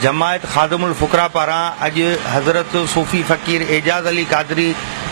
जमायत खादमुल फुकरा पारां अॼु हज़रत सूफ़ी फ़कीर एजाज़ अली कादरी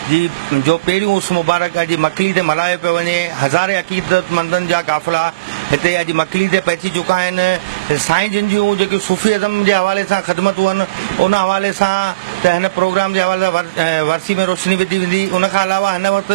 जी जो पहिरियों उर्स मुबारक अॼु मकली ते मल्हायो पियो वञे। हज़ारे अक़ीदतमंदनि जा काफ़िला हिते अॼु मकली ते पहुची चुका आहिनि। साईं जिन जूं जेके सूफ़ी अज़म जे हवाले सां ख़िदमतूं आहिनि उन हवाले सां त हिन प्रोग्राम जे हवाले सां वरसी में रोशनी विधी वेंदी। उनखां अलावा हिन वक़्तु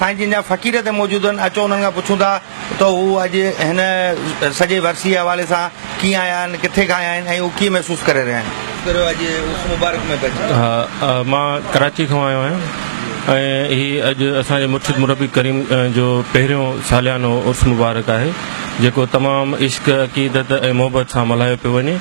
साईं जिन जा फ़क़ीर ते मौजूदु आहिनि। अचो उन्हनि खां पुछूं था त हू अॼु हिन सॼे वरसी जे हवाले सां कीअं आया आहिनि, किथे खां आया आहिनि ऐं उहो कीअं महसूसु करे रहिया आहिनि। अॼु उर्स मुबारक में हा, मां कराची खां आयो आहियां ऐं हीअ अॼु असांजे मुर्शिद मुरबी करीम जो पहिरियों सालियानो उर्स मुबारक आहे जेको तमामु इश्क अक़ीदत ऐं मोहबत सां मल्हायो पियो वञे,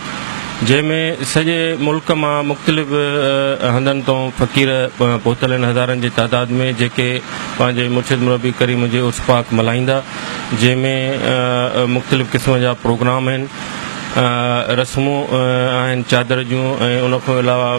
जंहिंमें सॼे मुल्क मां मुख़्तलिफ़ हंधनि तां फ़क़ीर पहुतल आहिनि हज़ारनि जी तादाद में, जेके पंहिंजे मुर्शिद मुरबी करीम जे उर्स पाक मल्हाईंदा, जंहिंमें मुख़्तलिफ़ क़िस्म जा प्रोग्राम आहिनि, रस्मूं आहिनि चादर जूं, ऐं उन खां अलावा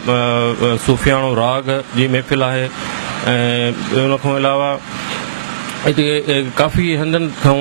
सूफ़ियाणो राग जी महफ़िल आहे ऐं उन खां अलावा हिते काफ़ी हंधनि खां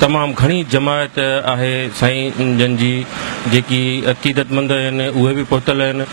तमामु घणी जमायत आहे साईं जन जी जेकी अक़ीदतमंद आहिनि, उहे बि पहुतल आहिनि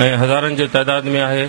ऐं हज़ारनि जे तइदाद में आहे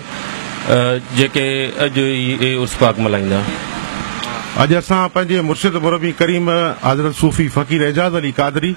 जेके अॼु इहे उर्स पाक मल्हाईंदा। अॼु असां पंहिंजे मुर्शिद मुरबी करीम हज़रत सूफ़ी फ़कीर एजाज़ अली कादरी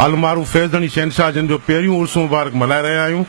अलमारूफ फैज़ अली शहनशाह जिन जो पहिरियों उर्स मुबारक मल्हाए रहिया आहियूं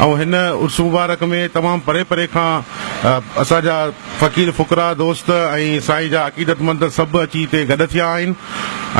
ऐं हिन उर्स मुबारक में तमामु परे परे खां असांजा फ़कीर फ़ुकरा दोस्त ऐं साईं जा अक़ीदतमंद सभु अची हिते गॾु थिया आहिनि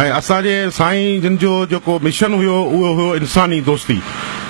ऐं असांजे साईं जिन जो जेको मिशन हुयो उहो हुयो इंसानी दोस्ती।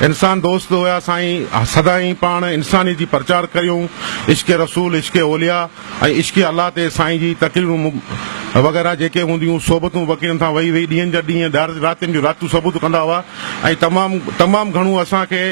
इंसान दोस्त हुया साईं, सदाईं पाण इंसानी जी प्रचार करियूं, इश्क रसूल, इश्क ओलिया ऐं इश्क अल्लाह ते साईं जी तकरीरूं वग़ैरह जेके हूंदियूं सोबतूं वकीलनि सां वेही वेही ॾींहंनि जा ॾींहं रातियुनि जूं रातियूं सबूत कंदा हुआ ऐं तमामु घणो असांखे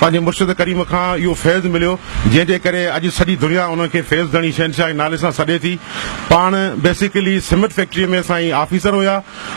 पंहिंजे मुर्शिद करीम खां इहो फैज़ मिलियो जंहिंजे करे अॼु सॼी दुनिया उनखे फैज़ धणी शहनशाह जे नाले सां सॾे थी। पाण बेसिकली सीमेंट फैक्ट्रीअ में साईं ऑफिसर हुया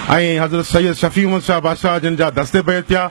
ऐं हज़रत सैयद शफ़ी अहमद शाह बादशाह जिन जा दस्ते बैत थिया,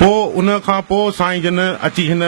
पोइ उन खां पोइ साईं जिन अची हिन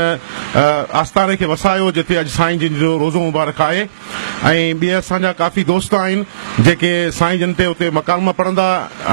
आस्थाने खे वसायो जिते अॼु साईं जिन जो रोज़ो मुबारक आहे ऐं ॿिए असांजा काफ़ी दोस्त आहिनि जेके साईं जिन ते उते मकानमा पढ़ंदा,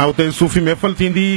उते सूफ़ी महफ़िल थींदी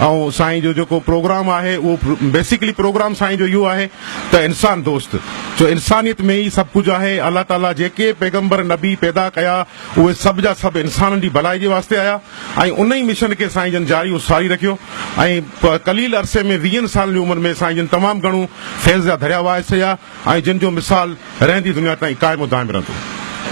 ऐं साईं जो जेको प्रोग्राम आहे उहो बेसिकली प्रोग्राम साईं जो इहो आहे त इंसान दोस्त, जो इंसानियत में ई सभु कुझु आहे। अल्लाह ताला जेके पैगम्बर नबी पैदा कया उहे सभु जा सभु इंसाननि जी भलाई जे वास्ते आया ऐं उन ई मिशन खे साईं जन जारी उसारी रखियो ऐं कलील अरसे में 20 साल जी उमिरि में साईं जन तमामु घणो फैज़ जा दरिया वाहे सया ऐं जिन जो मिसाल रहंदी दुनिया ताईं क़ाइमु दाइमु रहंदो।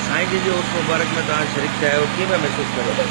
साईं जी जो उर्स मुबारक में तव्हां शरीक थिया आहियो, कीअं पिया महसूसु कयो?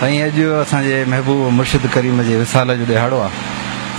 साईं अॼु असांजे महबूब मुर्शिद करीम जे विसाल जो ॾिहाड़ो आहे।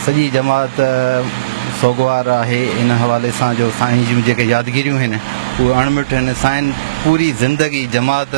सॼी जमात सोगवार आहे इन हवाले सां जो साईं जूं जेके यादगिरियूं आहिनि उहे अणमिठ आहिनि। साईं पूरी ज़िंदगी जमात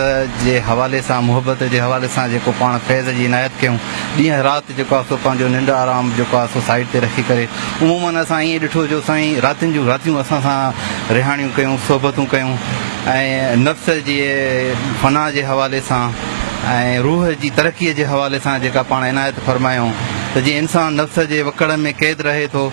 जे हवाले सां, मुहबत जे हवाले सां जेको पाण फैज़ जी इनायत कयूं, ॾींहं राति जेको आहे सो पंहिंजो निंड आराम जेको आहे सो साइड ते रखी करे, उमूमन असां ईअं ॾिठो जो साईं रातियुनि जूं रातियूं असां सां रिहाणियूं कयूं, सोबतूं कयूं ऐं नफ़्स जी फना जे हवाले सां ऐं रूह जी तरक़ीअ जे हवाले सां जेका पाण इनायत फरमायूं त जीअं इंसान नफ़्स जे वकड़ में क़ैद रहे थो,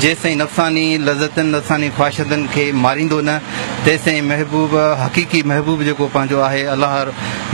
जेसिताईं नफ़्सानी लज़तनि नफ़्सानी ख़्वाहिशतनि खे मारींदो न, तेसिताईं महबूब हक़ीक़ी महबूब जेको पंहिंजो आहे अलाह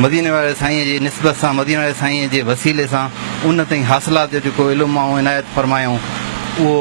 मदीने वारे साईं जी निस्बत सां, मदीने वारे साईं जे वसीले सां उन ताईं हासिलात जो जेको इल्मु ऐं इनायत फरमायूं उहो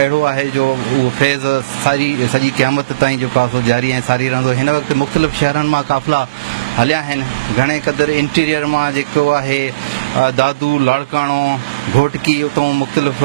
अहिड़ो आहे जो उहो फैज़ सॼी क़यामत ताईं जेको आहे सो जारी ऐं सारी रहंदो। हिन वक़्तु मुख़्तलिफ़ शहरनि मां काफ़िला हलिया आहिनि, घणे क़दुरु इंटीरियर मां जेको आहे दादू, लाड़काणो, घोटकी, उतां मुख़्तलिफ़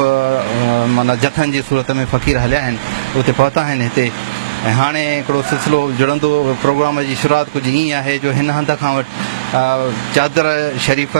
माना जथनि जी सूरत में फ़क़ीर हलिया आहिनि, उते पहुता आहिनि हिते। ऐं हाणे हिकिड़ो सिलसिलो जुड़ंदो प्रोग्राम जी शुरूआति कुझु ईअं आहे जो हिन हंध खां वटि चादर शरीफ़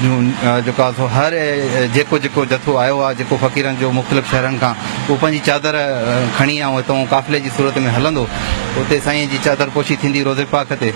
जूं जेको आहे सो हर जेको जथो आयो आहे, जेको फ़क़ीरनि जो मुख़्तलिफ़ शहरनि खां, उहो पंहिंजी चादर खणी ऐं हितां काफ़िले जी सूरत में हलंदो, उते साईं जी चादर पोशी थींदी रोज़े पाक ते।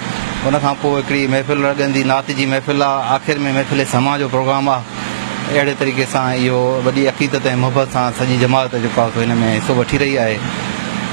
उनखां पोइ हिकिड़ी महफ़िल लॻंदी, नात जी महफ़िल आहे, आख़िर में महफ़िल समा जो प्रोग्राम आहे। अहिड़े तरीक़े सां इहो वॾी अक़ीदत ऐं मुहबत सां सॼी जमात जेको आहे सो हिन में हिसो वठी रही आहे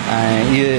ऐं इहे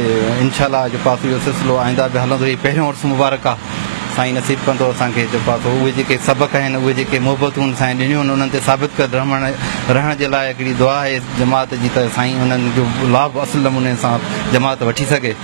इंशाल्लाह जो पास इहो सिलसिलो आईंदा बि हलंदो। ही पहिरियों उर्स मुबारक आहे, साईं नसीब कंदो असांखे जो पास उहे जेके सबक़ आहिनि, उहे जेके मोहबतूं साईं ॾिनियूं आहिनि, उन्हनि ते साबित कर रहण जे लाइ हिकिड़ी दुआ आहे जमात जी, त साईं उन्हनि जो लाभ असुल नमूने सां जमात वठी सघे।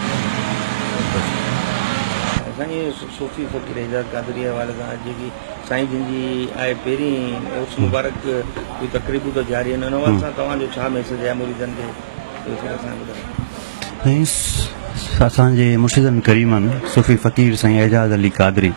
साईं सूफ़ी फ़कीर एजाज़ क़ादरी हवाले सां जेकी साईं जिन जी आहे पहिरीं उर्स मुबारक जूं तक़रीबूं त जारी आहिनि, उन हवाले सां तव्हांजो छा मैसेज आहे मुरीदनि खे, इहो थोरो असांखे ॿुधायो। असांजे मुर्शिदनि करीमनि सूफ़ी फ़कीर साईं एजाज़ अली क़ादरी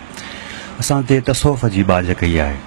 असां ते तसौफ़ जी बाज कई आहे।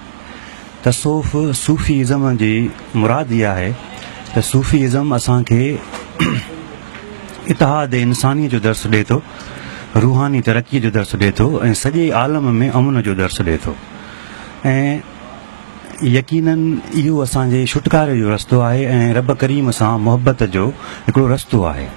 तसौफ़ सूफ़ीज़म जी मुराद इहा आहे त सूफ़ीज़म असांखे इतिहाद इंसानी जो दर्स ॾिए थो, रूहानी तरक़ीअ जो दर्स ॾिए थो ऐं सॼे आलम में अमन जो दर्स ॾिए थो। ऐं यकीनन इहो असांजे छुटकारे जो रस्तो आहे ऐं रब करीम सां मुहबत जो हिकिड़ो रस्तो आहे।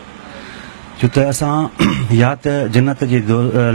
छो त असां या त जन्नत जे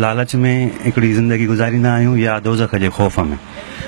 लालच में हिकिड़ी ज़िंदगी गुज़ारींदा आहियूं या दोज़ख जे ख़ौफ़ में,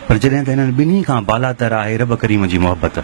पर जॾहिं त हिननि ॿिन्ही खां बालातर आहे रब करीम जी मुहबत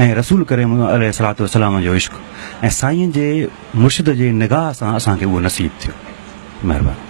ऐं रसूल करीम अलैहिस्सलातु वस्सलाम जो इश्क़ ऐं साईं जे मुर्शिद जे निगाह सां असांखे उहो नसीब थियो। महिरबानी।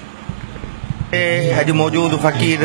अॼु मौजूदु फ़कीर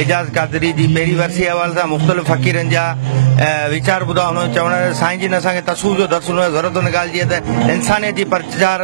एजाज़ क़ादरी जी पहिरीं वरसी हवाले सां मुख़्तलिफ़ फ़कीरनि जा वीचार ॿुधा। हुन चवण साईं जिन असांखे तसूर जो दर्स हुन ज़रूरत हुन ॻाल्हि जी त इंसानियत जी प्रचार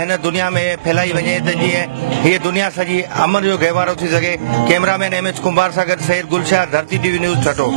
हिन दुनिया में फैलाई वञे त जीअं हीअ दुनिया सॼी अमन जो गहवारो थी सघे। कैमरामैन एम एच कुंभार सां गॾु सैद गुलशहर, धरती टीवी न्यूज़ छठो।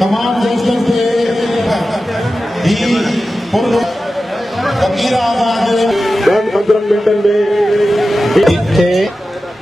तमाम दोस्तों के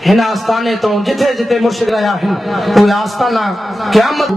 हिन आस्थाने तो जिथे जिथे मुर्शिद रहिया आहिनि उहे आस्थाना क़यामत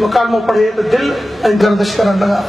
मुकालमो पढ़े तो दिल ऐं गर्दिश करण लगा।